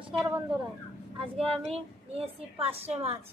নমস্কার বন্ধুরা, আজকে আমি নিয়ে এসেছি পার্শে মাছ।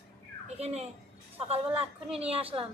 এখানে সকালবেলা এক্ষুনি নিয়ে আসলাম।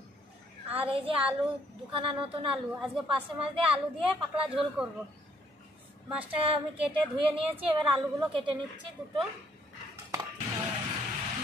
আর এই যে আলু, দুখানা নতুন আলু, আজকে পার্শে মাছ দিয়ে আলু দিয়ে পাতলা ঝোল করব। মাছটা আমি কেটে ধুয়ে নিয়েছি, এবার আলুগুলো কেটে নিচ্ছি। দুটো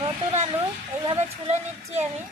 নতুন আলু এইভাবে ছুলে নিচ্ছি আমি,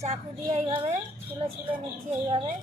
চাকু দিয়ে এইভাবে ছুলে নিচ্ছি। এইভাবে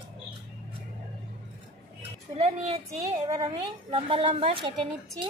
ছুলে নিয়েছি, এবার আমি লম্বা লম্বা কেটে নিচ্ছি।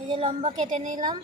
এই যে লম্বা কেটে নিলাম।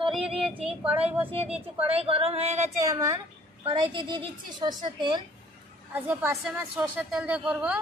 ধরিয়ে দিয়েছি, কড়াই বসিয়ে দিয়েছি, কড়াই গরম হয়ে গেছে আমার। কড়াইতে দিয়ে দিচ্ছি সর্ষের তেল। আজকে পার্শে মাছ সর্ষের তেল দিয়ে করবো।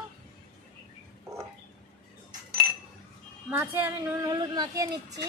মাছে আমি নুন হলুদ মাখিয়ে নিচ্ছি।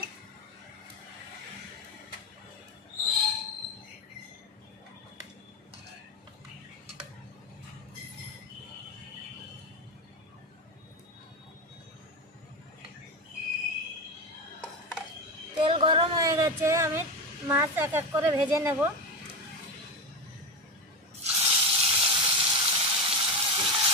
তেল গরম হয়ে গেছে, আমি মাছ এক এক করে ভেজে নেব।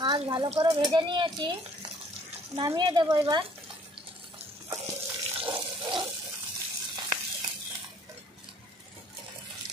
মাছ ভালো করে ভেজে নিয়েছি, নামিয়ে দেবো এবার।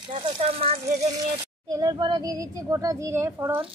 দেখো সব মাছ ভেজে নিয়েছি। তেলের পরে দিয়ে দিচ্ছি গোটা জিরে ফোড়ন,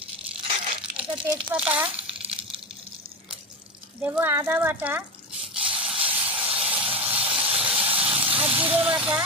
একটা তেজপাতা দেবো, আদা বাটা আর জিরে বাটা।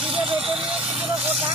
জিরে বেটে নিয়েছি পুরো গোটা।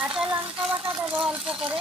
কাঁচা লঙ্কা বাটা দেবো অল্প করে।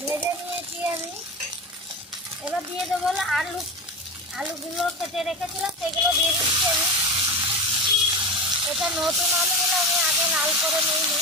ভেজে নিয়েছি আমি, এবার দিয়ে দেবো আলুগুলো কেটে রেখেছিলাম, সেগুলো দিয়ে দিচ্ছি আমি। এটা নতুন আলুগুলো আমি আগে লাল করে নিইনি।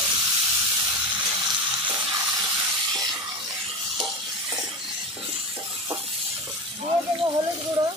দিয়ে দেবো হলুদ গুঁড়ো,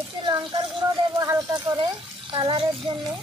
একটু লঙ্কার গুঁড়ো দেবো হালকা করে কালারের জন্যে।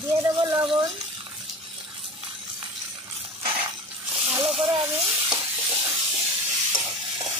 দিয়ে দেবো লবণ। ভালো করে আমি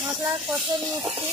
মশলা কষে নিচ্ছি।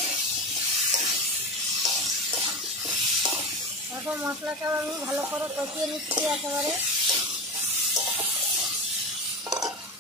এখন মশলাটাও আমি ভালো করে কষিয়ে নিচ্ছি একেবারে।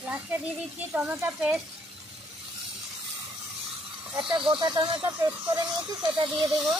লাস্টে দিয়ে দিচ্ছি টমেটো পেস্ট। একটা গোটা টমেটো পেস্ট করে নিয়েছি, সেটা দিয়ে দেবো।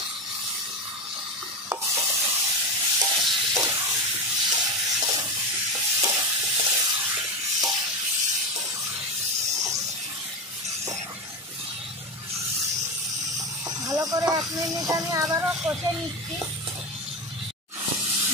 ভালো করে 1 মিনিট আমি আবারও কষে নিচ্ছি।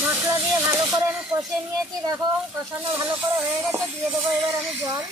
মশলা দিয়ে ভালো করে আমি কষে নিয়েছি। দেখো কষানো ভালো করে হয়ে গেছে, দিয়ে দেবো এবার আমি জল।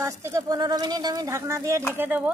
দশ থেকে 15 মিনিট আমি ঢাকনা দিয়ে ঢেকে দেবো।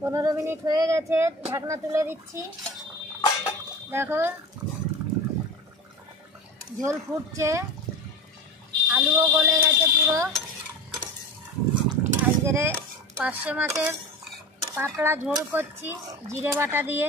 পনেরো মিনিট হয়ে গেছে, ঢাকনা তুলে দিচ্ছি। দেখো ঝোল ফুটছে, আলুও গলে গেছে পুরো। আজকের পার্শে মাছের পাতলা ঝোল করছি জিরে বাটা দিয়ে।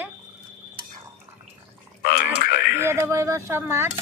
দিয়ে দেবো এবার সব মাছ।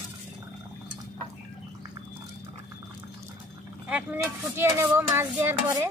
1 মিনিট ফুটিয়ে নেব মাছ দেওয়ার পরে।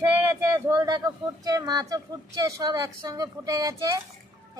কমপ্লিট হয়ে গেছে। ঝোল দেখো ফুটছে, মাছও ফুটছে, সব একসঙ্গে ফুটে গেছে।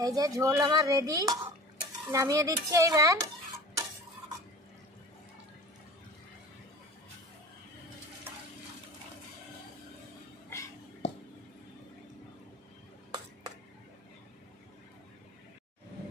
এই যে ঝোল আমার রেডি, নামিয়ে দিচ্ছি এইবার।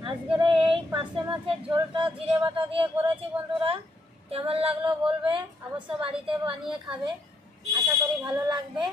আজকের এই পার্শে মাছের ঝোলটা জিরে বাটা দিয়ে করেছি বন্ধুরা। কেমন লাগলো বলবে, অবশ্য বাড়িতে বানিয়ে খাবে, আশা করি ভালো লাগবে।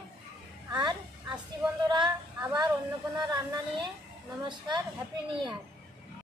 আর আসছি বন্ধুরা আবার অন্য কোনো রান্না নিয়ে। নমস্কার, হ্যাপি নিউ ইয়ার।